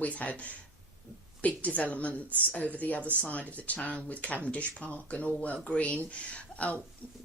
We've had big developments over the other side of the town with Cavendish Park and Orwell Green,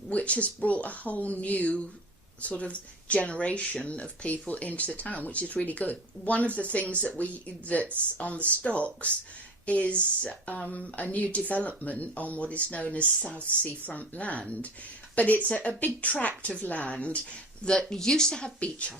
which has brought a whole new sort of generation of people into the town, which is really good. One of the things that's on the stocks is a new development on what is known as South Seafront land. But it's a big tract of land that used to have beach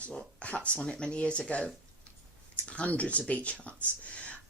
huts on it many years ago, hundreds of beach huts.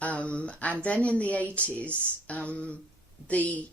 And then in the 80s, the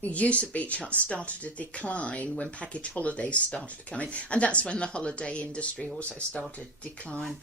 use of beach huts started to decline when package holidays started to come in. And that's when the holiday industry also started to decline,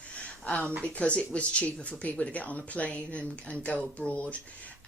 because it was cheaper for people to get on a plane and go abroad.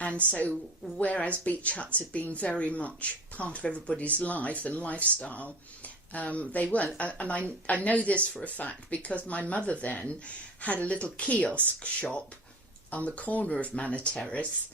And so whereas beach huts had been very much part of everybody's life and lifestyle, they weren't. And I know this for a fact because my mother then had a little kiosk shop on the corner of Manor Terrace,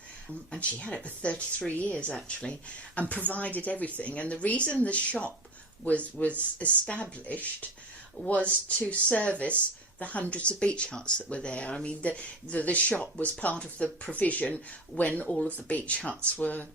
and she had it for 33 years actually, and provided everything. And the reason the shop was established was to service the hundreds of beach huts that were there. I mean, the shop was part of the provision when all of the beach huts were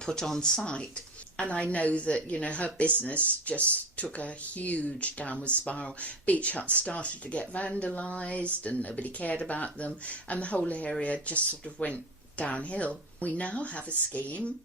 put on site. And I know that, you know, her business just took a huge downward spiral. Beach huts started to get vandalised and nobody cared about them, and the whole area just sort of went downhill. We now have a scheme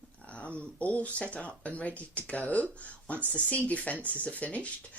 all set up and ready to go once the sea defences are finished,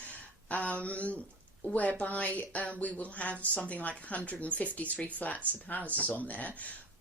whereby we will have something like 153 flats and houses on there.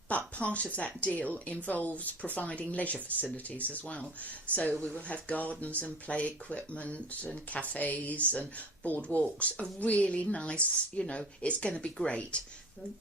But part of that deal involves providing leisure facilities as well. So we will have gardens and play equipment and cafes and boardwalks. A really nice, you know, it's going to be great.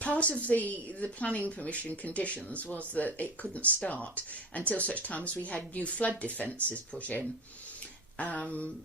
Part of the planning permission conditions was that it couldn't start until such time as we had new flood defences put in.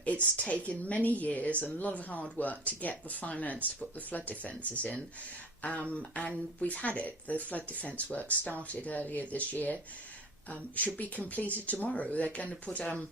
It's taken many years and a lot of hard work to get the finance to put the flood defences in. And we've had it. The flood defence work started earlier this year. Should be completed tomorrow. They're going to put a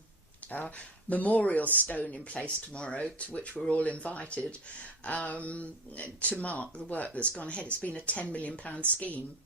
memorial stone in place tomorrow, to which we're all invited, to mark the work that's gone ahead. It's been a £10 million scheme,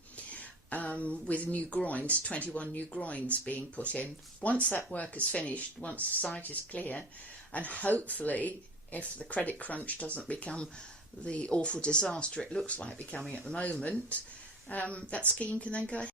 with new groins, 21 new groins being put in. Once that work is finished, once the site is clear, and hopefully, if the credit crunch doesn't become the awful disaster it looks like becoming at the moment, that scheme can then go ahead.